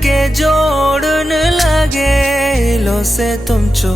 के जोड़न लगे लो से तुम चो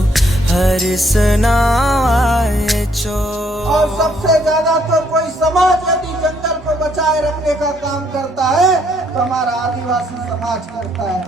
हर सुनाए चो। और सबसे ज्यादा तो कोई समाज यदि जंगल को बचाए रखने का काम करता है तो हमारा आदिवासी समाज करता है।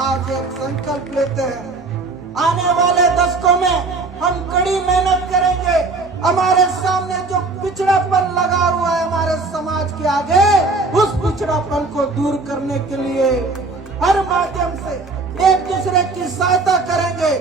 आज एक संकल्प लेते हैं, आने वाले दशकों में हम कड़ी मेहनत करेंगे। हमारे सामने जो पिछड़ापन लगा हुआ है हमारे समाज के आगे, उस पिछड़ापन को दूर करने के लिए हर माध्यम से एक दूसरे की सहायता करेंगे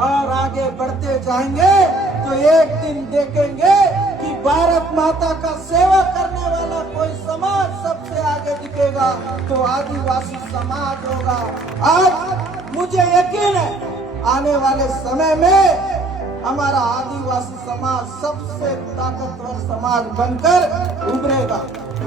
और आगे बढ़ते जाएंगे तो एक दिन देखेंगे कि भारत माता का सेवा करने वाला कोई समाज सबसे आगे दिखेगा तो आदिवासी समाज होगा। आज मुझे यकीन है आने वाले समय में हमारा आदिवासी समाज सबसे ताकतवर समाज बनकर उभरेगा।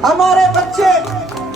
हमारे बच्चे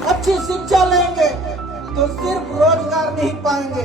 अच्छी शिक्षा लेंगे तो सिर्फ रोजगार नहीं पाएंगे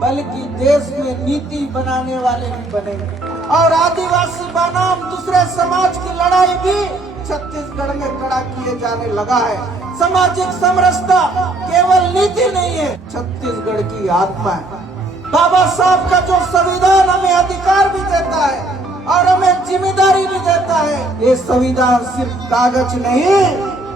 बल्कि देश में नीति बनाने वाले भी बनेंगे। और आदिवासी बनाम दूसरे समाज की लड़ाई भी छत्तीसगढ़ में खड़ा किए जाने लगा है। सामाजिक समरसता केवल नीति नहीं है, छत्तीसगढ़ की आत्मा है। बाबा साहब का जो संविधान हमें अधिकार भी देता है और हमें जिम्मेदारी भी देता है, ये संविधान सिर्फ कागज नहीं,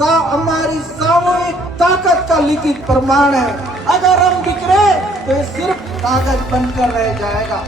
हमारी सामूहिक ताकत का लिखित प्रमाण है। अगर हम बिखरे तो ये सिर्फ कागज बनकर रह जाएगा।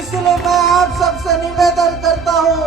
इसलिए मैं आप सबसे निवेदन करता हूँ,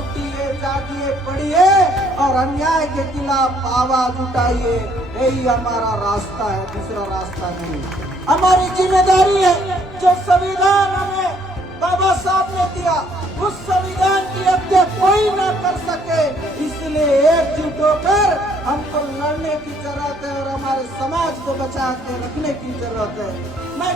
उठिए, जागिए, पढ़िए और अन्याय के खिलाफ आवाज उठाइए। यही हमारा रास्ता है, दूसरा रास्ता नहीं। हमारी जिम्मेदारी है, जो संविधान हमें बाबा साहब ने दिया उस संविधान की हत्या कोई न कर सके। इसलिए एकजुट होकर हमको लड़ने की जरूरत है और हमारे समाज को बचा के रखने की जरूरत है। मैं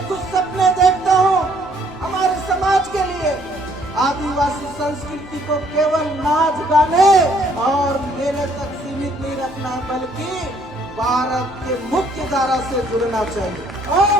कुछ सपने देखता हूँ हमारे समाज के लिए। आदिवासी संस्कृति को केवल नाच गाने और मेले तक सीमित नहीं रखना बल्कि भारत के मुख्य धारा से जुड़ना चाहिए और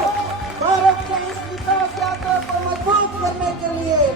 भारत के इस विकास यात्रा को मजबूत करने के लिए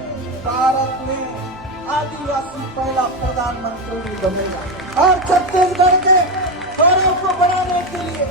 भारत में आदिवासी पहला प्रधानमंत्री बनेगा। और छत्तीसगढ़ के गौरव को बढ़ाने के लिए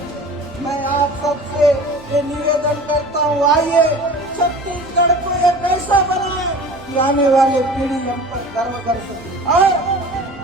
मैं आप सबसे ये निवेदन करता हूँ, आइए छत्तीसगढ़ को एक ऐसा बनाए कि आने वाले पीढ़ी हम पर गर्व कर सके। और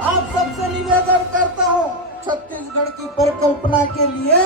आप सबसे निवेदन करता हूँ, छत्तीसगढ़ की परिकल्पना के लिए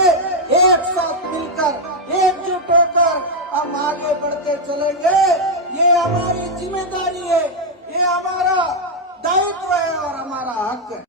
एक साथ मिलकर एकजुट होकर हम आगे बढ़ते चलेंगे। ये हमारी जिम्मेदारी है, ये हमारा दायित्व है और हमारा हक है।